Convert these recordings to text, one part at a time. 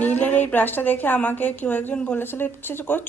নীলের এই ব্রাশটা দেখে আমাকে কেউ একজন বলেছিল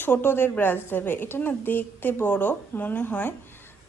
ছোটদের ব্রাশ দেবে। এটা না দেখতে বড় মনে হয়,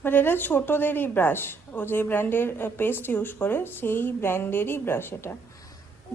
বাট এটা ছোটদেরই ব্রাশ। ও যে ব্র্যান্ডের পেস্ট ইউজ করে সেই ব্র্যান্ডেরই ব্রাশ এটা।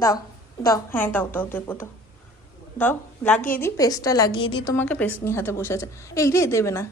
দাও দাও, হ্যাঁ দাও দাও, দেবো দাও, দাও লাগিয়ে দিই, পেস্টটা লাগিয়ে দিই তোমাকে। পেস্ট নিয়ে হাতে বসে আছে, এই রে দেবে না,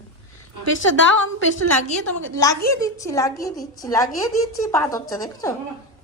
পেস্টটা দাও, আমি পেস্টটা লাগিয়ে তোমাকে লাগিয়ে দিচ্ছি, লাগিয়ে দিচ্ছি, লাগিয়ে দিচ্ছি। পা হচ্ছে দেখছো,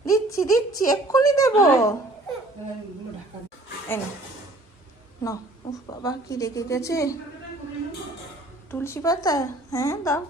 দিচ্ছি দিচ্ছি, এক্ষুনি দেবো। না, উফ বাবা কি রেখে গেছে, তুলসী পাতা, হ্যাঁ দাও।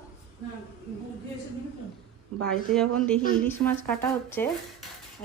বাড়িতে যখন দেখি ইলিশ মাছ কাটা হচ্ছে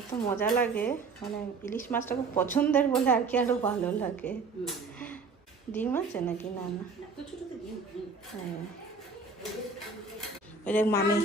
এত মজা লাগে, মানে ইলিশ মাছটা খুব পছন্দের বলে আর কি আরো ভালো লাগে। ডিম আছে নাকি? না না, হ্যাঁ। ওই দেখ মামি,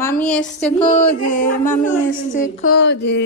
মামি এসছে খোঁজে, মামি এসছে খোঁজে।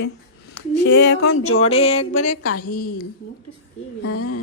সে এখন জ্বরে একবারে কাহিল। হ্যাঁ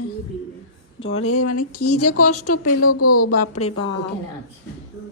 জ্বরে মানে কি যে কষ্ট পেলো গো, বাপরে বাপ,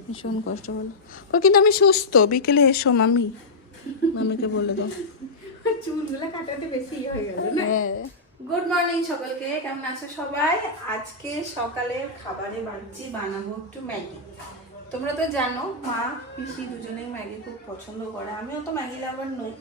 ভীষণ কষ্ট হলো। কিন্তু আমি সুস্থ, বিকেলে এসো মামি, মামিকে বলে দাও। চুলগুলো কাটাতে বেশি হয়ে গেল না। হ্যাঁ। গুড মর্নিং সকলকে, কেমন আছো সবাই? আজকে সকালে খাবারে বানাবো একটু ম্যাগি। তোমরা তো জানো মা পিসি দুজনেই ম্যাগি খুব পছন্দ করে। আমিও তো ম্যাগি লাভার নই,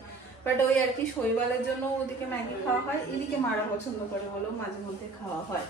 বাট ওই আর কি শৈবালের জন্য ওদিকে ম্যাগি খাওয়া হয়, এদিকে মারা পছন্দ করে বলেও মাঝে মধ্যে খাওয়া হয়।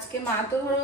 আজকে মা তো ধরো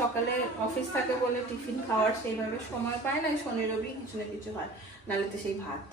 সকালে অফিস থাকে বলে টিফিন খাওয়ার সেইভাবে সময় পায় না, শনি রবি কিছু না কিছু হয়, নাহলে তো সেই ভাত।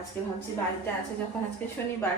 আজকে ভাবছি বাড়িতে আছে যখন, আজকে শনিবার,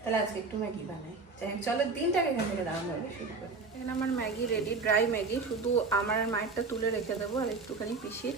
তাহলে আজকে একটু ম্যাগি বানাই। যাই হোক চলো দিনটাকে এখান থেকে দাঁড়ানো হবে শুরু করি। এখানে আমার ম্যাগি রেডি, ড্রাই ম্যাগি, শুধু আমার আর মায়েরটা তুলে রেখে দেবো আর একটুখানি পিসির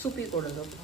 সুপি করে দেবো।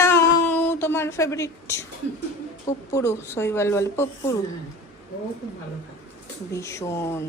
নাও তোমার ফেভারিট পুপ্পুরু, শৈবাল বলে পুপ্পুরু, ভীষণ।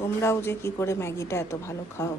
তোমরাও যে কি করে ম্যাগিটা এত ভালো খাও।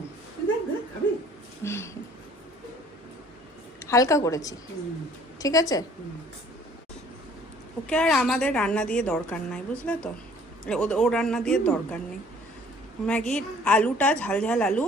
হালকা করেছি, ঠিক আছে। ওকে আর আমাদের রান্না দিয়ে দরকার নাই, বুঝলে তো, ও রান্না দিয়ে দরকার নেই। ম্যাগির আলুটা ঝাল ঝাল আলু,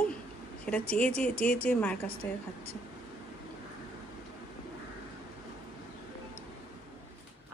সেটা চেয়ে চেয়ে চেয়ে চেয়ে মায়ের কাছ থেকে খাচ্ছে।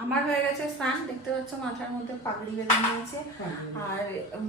আমার হয়ে গেছে স্নান, দেখতে পাচ্ছ মাথার মধ্যে পাগড়ি বেঁধে নিয়েছে। আর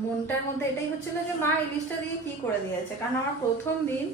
মনটার মধ্যে এটাই হচ্ছিল যে মা ইলিশটা দিয়ে কি করে দিয়েছে, কারণ আমার প্রথম দিন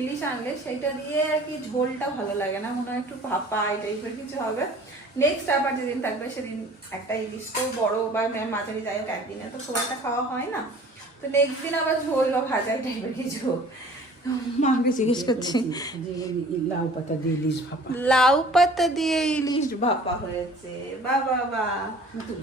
ইলিশ আনলে সেইটা দিয়ে আর কি ঝোলটা ভালো লাগে না, মনে হয় একটু ভাপা এই টাইপের কিছু হবে। নেক্সট আবার যেদিন থাকবে সেদিন একটা ইলিশ তো বড় বা মাঝারি যাই হোক, একদিনে তো খুব একটা খাওয়া হয় না, তো নেক্সট দিন আবার ঝোল বা ভাজা টাইপের কিছু। মাকে জিজ্ঞেস করছি, লাউ পাতা দিয়ে ইলিশ ভাপা, লাউ পাতা দিয়ে ইলিশ ভাপা হয়েছে, বাবা বা।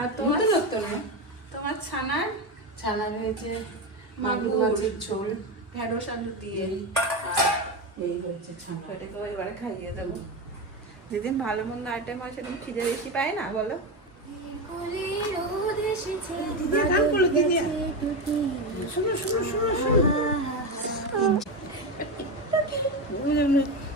আর তোমার ছানার ছানার হয়েছে মাগুর মাছের ঝোল, ঢেঁড়স আলু দিয়ে, এই হয়েছে ছানা। এটাকে এবারে খাইয়ে দেবো। যেদিন ভালো মন্দ আইটেম হয় সেদিন খিদে বেশি পায় না, বলো।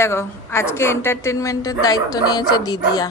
দেখো আজকে এন্টারটেনমেন্টের দায়িত্ব নিয়েছে দিদিয়া।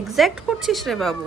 এক্সাক্ট করছিস রে বাবু,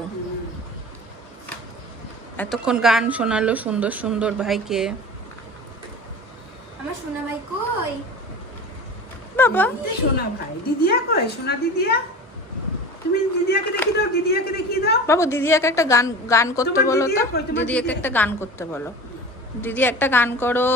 এতক্ষণ গান শোনালো সুন্দর সুন্দর ভাইকে। আমার সোনা ভাই কই? বাবা সোনা ভাই, দিদিয়া কই? সোনা দিদিয়া, তুমি দিদিয়াকে দেখি দাও, দিদিয়াকে দেখি দাও। বাবু দিদিয়াকে একটা গান করতে বলো তো, দিদিয়াকে একটা গান করতে বলো। দিদি একটা গান করো।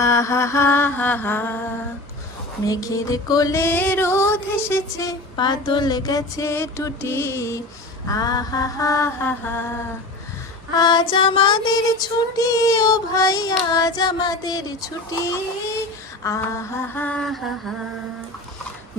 আহা হা হা হা, মেঘের কোলে রোদ এসেছে, বাদল গেছে টুটি। আহা হা হা হা, আজ আমাদের ছুটি ও ভাই, আজ আমাদের ছুটি। আহা হা হা হা,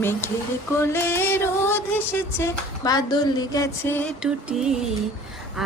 মেঘের কোলে রোদ এসেছে, বাদল গেছে টুটি।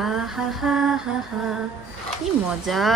আহা হা হা হা, কি মজা,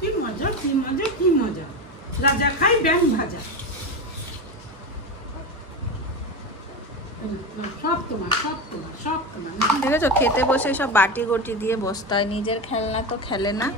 কি মজা, কি মজা, কি মজা। রাজা খাই ব্যাং ভাজা, সব তোমার, সব তোমার, সব তোমার। দেখেছো খেতে বসে সব বাটি গটি দিয়ে বসতে হয়, নিজের খেলনা তো খেলে না।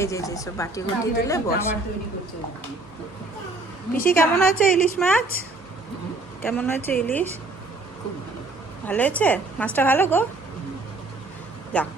এই যে সব বাটি গটি দিলে বস। পিসি কেমন হয়েছে ইলিশ মাছ? কেমন হয়েছে ইলিশ? ভালো হয়েছে মাছটা, ভালো গো। যাক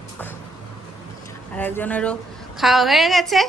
আর একজনেরও খাওয়া হয়ে গেছে।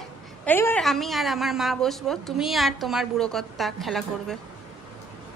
এইবার আমি আর আমার মা বসবো, তুমি আর তোমার বুড়ো কর্তা খেলা করবে।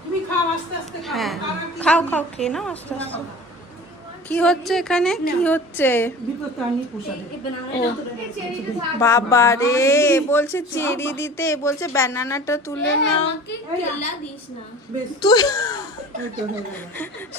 তুমি খাও আস্তে আস্তে খাও। হ্যাঁ খাও খাও, খেয়ে নাও আস্তে আস্তে। কি হচ্ছে এখানে, কি হচ্ছে? বাবা রে, বলছে চেরি দিতে, বলছে ব্যানানাটা তুলে নাও। তুই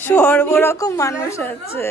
সর্বরকম মানুষ আছে।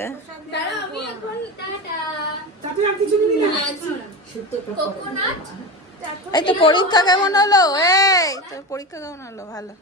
এই তো পরীক্ষা কেমন হলো? এই তো পরীক্ষা কেমন হলো? ভালো।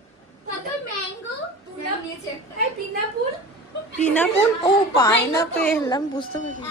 পিনাপুল, ও পাইনাপেল, আমি বুঝতে পারি।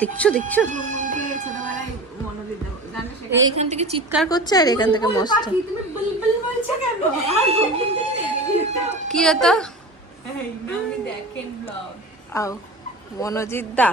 দেখছো দেখছো, এইখান থেকে চিৎকার করছে আর এখান থেকে মস্ত। কি হতো? আও মনোজিৎ দা,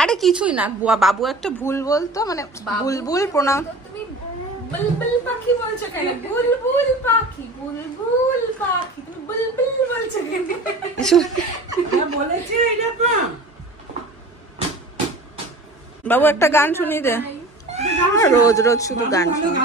আরে কিছুই না, বাবু একটা ভুল বলতো, মানে বুলবুল প্রণাম। বুলবুল পাখি বলছো কেন? বুলবুল পাখি, বুলবুল পাখি, তুমি বুলবুল বলছো কেন? বলেছে এরকম। বাবু একটা গান শুনিয়ে দে, রোজ রোজ শুধু গান শুনি।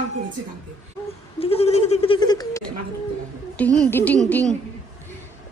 ডিং ডিং ডিং,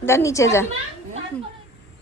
দা নিচে যা।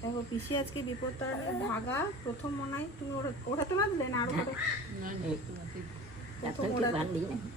দেখো পিসি আজকে বিপদ তাড়ানোর ভাগা প্রথম মনে হয়, তুমি ওঠাতে পারলে না? আরো করে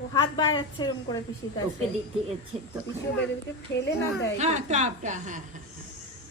ও হাত বাড়াচ্ছে এরকম করে পিসির কাছে, পিসিও বেরিয়ে ফেলে না দেয়। হ্যাঁ কাপটা, হ্যাঁ হ্যাঁ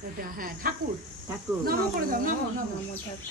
এটা, হ্যাঁ ঠাকুর, ঠাকুর নমো করে দাও, নমো নমো ঠাকুর,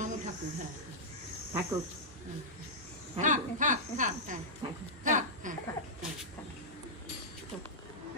নমো ঠাকুর, হ্যাঁ ঠাকুর, থাক থাক থাক থাক থাক।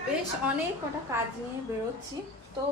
বেশ অনেক কটা কাজ নিয়ে বেরোচ্ছি, তো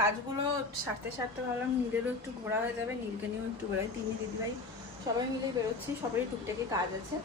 কাজগুলো সারতে সারতে ভাবলাম নীলেরও একটু ঘোরা হয়ে যাবে, নীলকে নিয়েও একটু বেরোয়, তিনি দিদিভাই সবাই মিলেই বেরোচ্ছি, সবারই টুকটাকি কাজ আছে,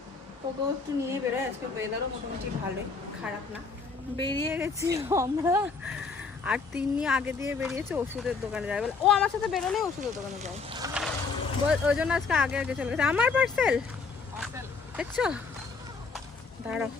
তোকেও একটু নিয়ে বেরোয়। আজকে ওয়েদারও মোটামুটি ভালোই, খারাপ না। বেরিয়ে গেছি আমরা, আর তিনি আগে দিয়ে বেরিয়েছে ওষুধের দোকানে যায় বলে। ও আমার সাথে বেরোলেই ওষুধের দোকানে যায়, ওই জন্য আজকে আগে আগে চলে গেছে। আমার পার্সেল দেখছো, দাঁড়াও।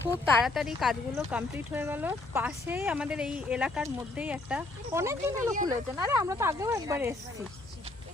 খুব তাড়াতাড়ি কাজগুলো কমপ্লিট হয়ে গেল। পাশেই আমাদের এই এলাকার মধ্যেই একটা, অনেক দিন হলো খুলেছে না রে, আমরা তো আগেও একবার এসেছি,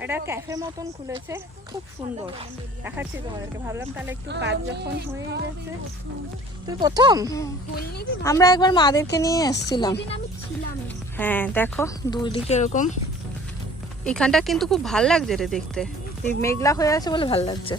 একটা ক্যাফে মতন খুলেছে, খুব সুন্দর, দেখাচ্ছি তোমাদেরকে। ভাবলাম তাহলে একটু কাজ যখন হয়ে গেছে। তুই প্রথম? আমরা একবার মাদেরকে নিয়ে এসেছিলাম। হ্যাঁ দেখো দুই দিকে এরকম, এখানটা কিন্তু খুব ভাল লাগছে রে দেখতে, এই মেঘলা হয়ে আছে বলে ভাল লাগছে।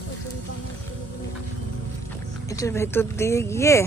এটার ভেতর দিয়ে গিয়ে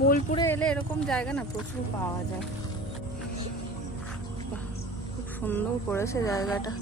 বোলপুরে এলে এরকম জায়গা না প্রচুর পাওয়া যায়। খুব সুন্দর করেছে জায়গাটা।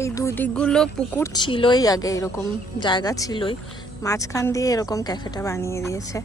এই দুই দিকগুলো পুকুর ছিলই আগে, এরকম জায়গা ছিলই, মাঝখান দিয়ে এরকম ক্যাফেটা বানিয়ে দিয়েছে।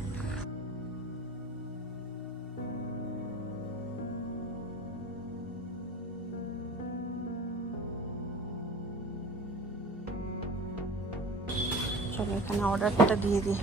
চলো এখানে অর্ডারটা দিয়ে দিই।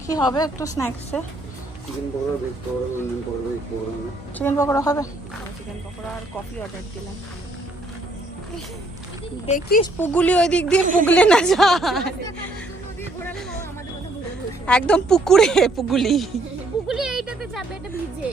কি হবে একটু স্ন্যাক্সে? চিকেন পকোড়া হবে, চিকেন পকোড়া আর কফি অর্ডার দিলাম। দেখিস পুগুলি ওই দিক দিয়ে পুগলে না যায়, একদম পুকুরে পুগুলি। পুকুরে এইটাতে যাবে, এটা ভিজে।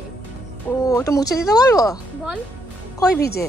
ও ওটা মুছে দিতে বলবো? বল। কই ভিজে?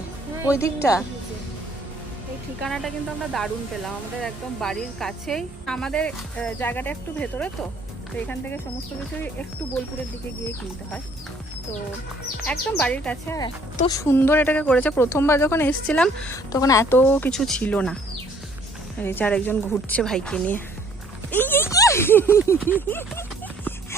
ওই দিকটা। এই ঠিকানাটা কিন্তু আমরা দারুণ পেলাম, আমাদের একদম বাড়ির কাছেই। আমাদের জায়গাটা একটু ভেতরে, তো এখান থেকে সমস্ত কিছু একটু বোলপুরের দিকে গিয়ে কিনতে হয়, তো একদম বাড়ির কাছে। এত সুন্দর এটাকে করেছে, প্রথমবার যখন এসেছিলাম তখন এত কিছু ছিল না। এই যে আরেকজন ঘুরছে ভাইকে নিয়ে,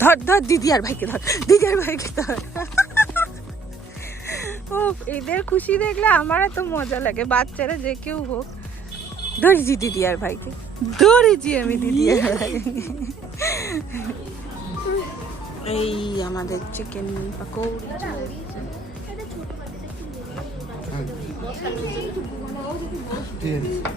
ধর ধর দিদি আর ভাইকে ধর, দিদি আর ভাইকে ধর। ও এদের খুশি দেখলে আমার এত মজা লাগে, বাচ্চারা যে কেউ হোক। ধরেছি দিদি আর ভাইকে, ধরেছি আমি দিদি আর ভাইকে। এই আমাদের চিকেন পাকোড়া।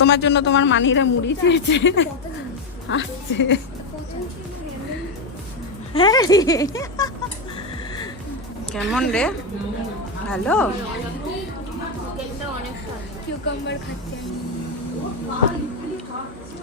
তোমার জন্য তোমার মানিরা মুড়ি চেয়েছে, আসছে। হ্যাঁ রে, কেমন রে? ভালো।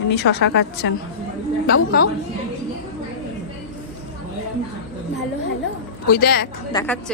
ইনি শশা খাচ্ছেন, বাবু খাও। ভালো ভালো। ওই দেখ দেখাচ্ছে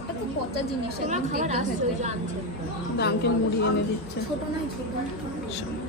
এটা তো পচা জিনিস একদম খাবার আশ্চর্য আনছে দামকে মুড়ি এনে দিচ্ছে। ছোট নাই ছোট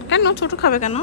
কেন ছোট খাবে কেন?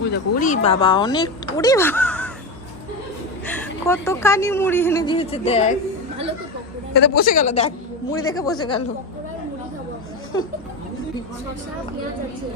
ওই দেখো ওরি বাবা অনেক, ওরি বাবা কতখানি মুড়ি এনে দিয়েছে দেখ। ভালো তো পকোড়া খেতে বসে গেল, দেখ মুড়ি দেখে বসে গেল। পকোড়ার মুড়ি খাবো আমরা শসা পেঁয়াজ আছে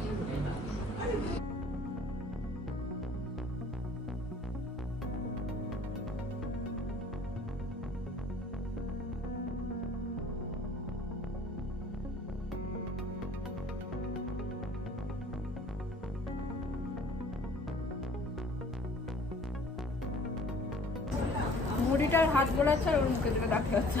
মুড়িটার হাত বোলাচ্ছে আর ওর মুখে দিকে তাকিয়ে আছে।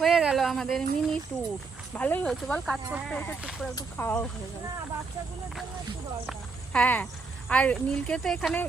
হয়ে গেল আমাদের মিনি ট্যুর। ভালোই হয়েছে বল, কাজ করতে এসে টুক করে একটু খাওয়াও হয়ে গেল। না বাচ্চাগুলোর জন্য একটু দরকার হ্যাঁ, আর নীলকে তো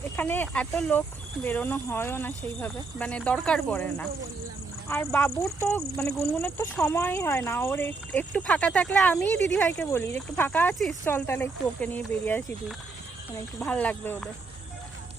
এখানে এত লোক বেরোনো হয়ও না সেইভাবে, মানে দরকার পড়ে না। আর বাবুর তো মানে গুনগুনের তো সময়ই হয় না। ওর একটু ফাঁকা থাকলে আমিই দিদিভাইকে বলি যে একটু ফাঁকা আছিস, চল তাহলে একটু ওকে নিয়ে বেরিয়ে আসি তুই, মানে একটু ভালো লাগবে ওদের।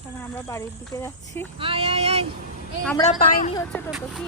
এখন আমরা বাড়ির দিকে যাচ্ছি। আমরা পাইনি হচ্ছে টোটো। কি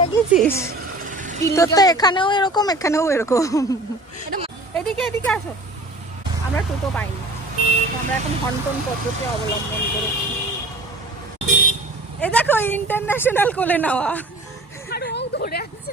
লাগিয়েছিস তোর তো এখানেও এরকম এখানেও এরকম। এদিকে এদিকে আসো। আমরা টোটো পাইনি, আমরা এখন হন্টন পদ্ধতি অবলম্বন করেছি। এ দেখো ইন্টারন্যাশনাল কোলে নেওয়া। আর ও ধরে আছে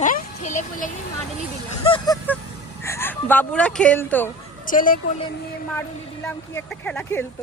হ্যাঁ ছেলে কোলে নিয়ে মাডলি দিলাম বাবুরা খেলতো, ছেলে কোলে নিয়ে মারুলি দিলাম, কি একটা খেলা খেলতো।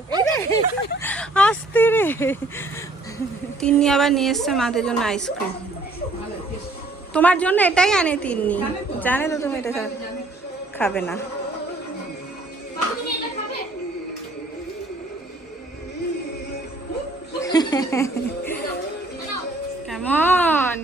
আসতে রে তিন্নি আবার নিয়ে এসছে মাদের জন্য আইসক্রিম। তোমার জন্য এটাই আনে তিন্নি, জানে তো তুমি এটা খাবে না। তুমি এটা খাবে কেমন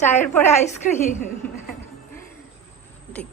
চায়ের পরে আইসক্রিম?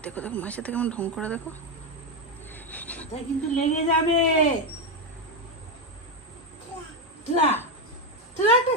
দেখো দেখো মাসে থেকে কেমন ঢং করে দেখো, কিন্তু লেগে যাবে।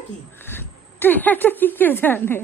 কি এটা কি কে জানে?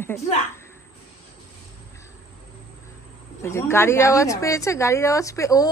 ওই যে গাড়ির আওয়াজ পেয়েছে, গাড়ির আওয়াজ পেয়ে ও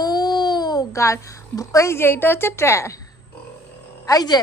ওই যে এটা হচ্ছে ট্র্যা, এই যে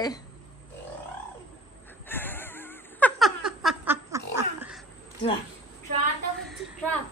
ট্রাকটা হচ্ছে ট্রাক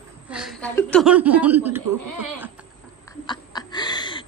তোর মুন্ডু।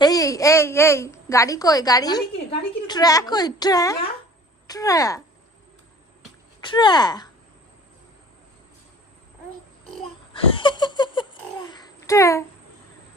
এই এই এই এই গাড়ি কই, গাড়ি ট্র্যাক কই, ট্র্যা ট্র্যা ট্র্যা ট্র্যা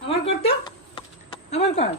আমার করতে আমার কর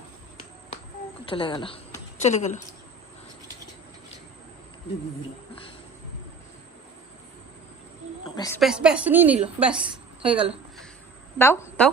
চলে গেল চলে গেল। ব্যাস ব্যাস ব্যাস নিয়ে নিল, ব্যাস হয়ে গেল। দাও দাও।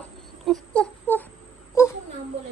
নাম বলে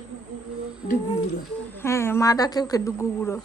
ডুগু গুঁড়ো। হ্যাঁ মা ডাকে ওকে ডুগু বুড়ো।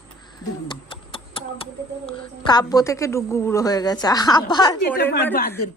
কাব্যতে তো হয়ে গেছে কাব্য থেকে ডুগু বুড়ো হয়ে গেছে। আবার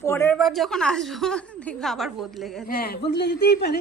পরের বার যখন আসবো দেখবো আবার বদলে গেছে। হ্যাঁ বদলে যেতেই পারে।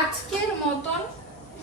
আজকের মতন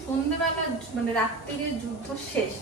সন্ধ্যেবেলা মানে রাত্রির যুদ্ধ শেষ।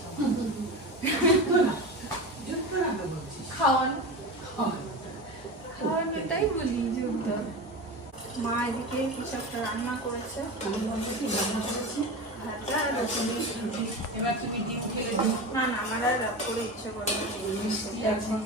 খাওয়ান খাওয়ান এটাই বলি যুদ্ধ। মা এদিকে কিছু একটা রান্না করেছে, ভাজা আর রসুনের সুজি। এবার তুমি ডিম খেলে না না আমার আর রাত করে ইচ্ছে করে না, মিষ্টি এখন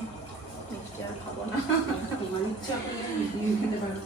মিষ্টি আর খাবো না। তোমার ইচ্ছা করলে ডিম খেতে পারো।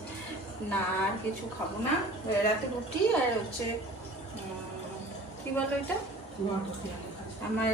না আর কিছু খাবো না, রাতে রুটি আর হচ্ছে কি বলো এটা আমার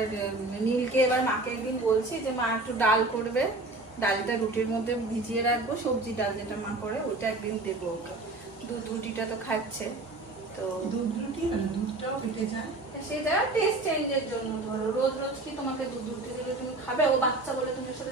নীলকে এবার মাকে একদিন বলছি যে মা একটু ডাল করবে, ডালটা রুটির মধ্যে ভিজিয়ে রাখবো, সবজি ডাল যেটা মা করে ওইটা একদিন দেবো ওকে। দুধ রুটিটা তো খাচ্ছে, তো দুধ রুটি আর দুধটাও পেটে যায়। সেটা টেস্ট চেঞ্জের জন্য। ধরো রোজ রোজ কি তোমাকে দুধ রুটি দিলে তুমি খাবে? ও বাচ্চা বলে তুমি সাথে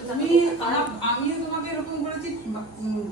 আমিও তোমাকে এরকম করেছি,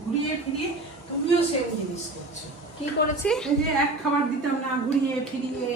ঘুরিয়ে ফিরিয়ে তুমিও সেম জিনিস করছো। কি করেছি? এই যে এক খাবার দিতাম না, ঘুরিয়ে ফিরিয়ে,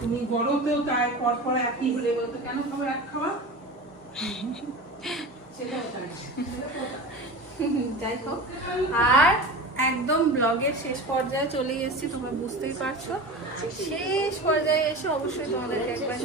তুমি বড়তেও তাই, পর একই হলে বলতো কেন খাবো এক খাবার। সেটাও তাই। যাই হোক, আর একদম ব্লগের শেষ পর্যায়ে চলে এসেছি, তোমরা বুঝতেই পারছো। শেষ পর্যায়ে এসে অবশ্যই তোমাদেরকে একবার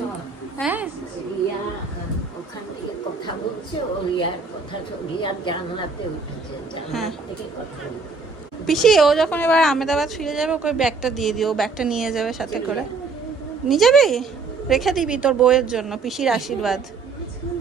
হ্যাঁ রিয়া ওখান থেকে কথা বলছে, ও রিয়ার কথা রিয়ার জানলাতে উঠেছে, জানলা থেকে কথা বলছে। পিসি ও যখন এবার আহমেদাবাদ ফিরে যাবে ওকে ব্যাগটা দিয়ে দিও, ব্যাগটা নিয়ে যাবে সাথে করে। নিয়ে যাবি? রেখে দিবি তোর বউয়ের জন্য, পিসির আশীর্বাদ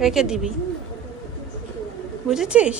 রেখে দিবি, বুঝেছিস?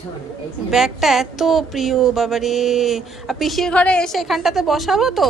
শোন, এই যে ব্যাগটা এত প্রিয় বাবারে। আর পিসির ঘরে এসে এখানটাতে বসাবো তো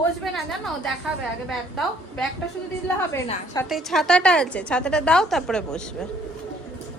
বসবে না জানো, দেখাবে আগে ব্যাগ দাও, ব্যাগটা শুধু দিলে হবে না, সাথে ছাতাটা আছে, ছাতাটা দাও তারপরে বসবে।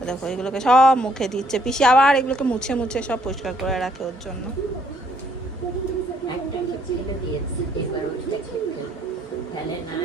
দেখো এগুলোকে সব মুখে দিচ্ছে পিসি, আবার এগুলোকে মুছে মুছে সব পরিষ্কার করে রাখে ওর জন্য। একটা ফেলে দিয়েছি, এবার ওটা ফেলে না।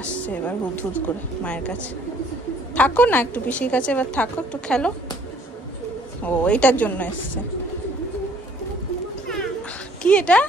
আসছে এবার হুট করে মায়ের কাছে। থাকো না একটু পিসির কাছে, এবার থাকো, একটু খেলো। ও এইটার জন্য এসছে। কি এটা?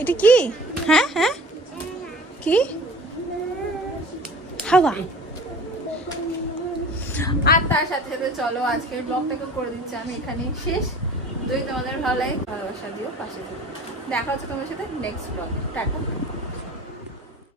এটা কি? হ্যাঁ হ্যাঁ কি? হাওয়া। আর তার সাথে সাথে চলো আজকের ব্লগটাকে করে দিচ্ছি আমি এখানে শেষ। যদি তোমাদের ভালো লাগে ভালোবাসা দিও, পাশে থেকো। দেখা হচ্ছে তোমার সাথে নেক্সট ব্লগে। টাটা।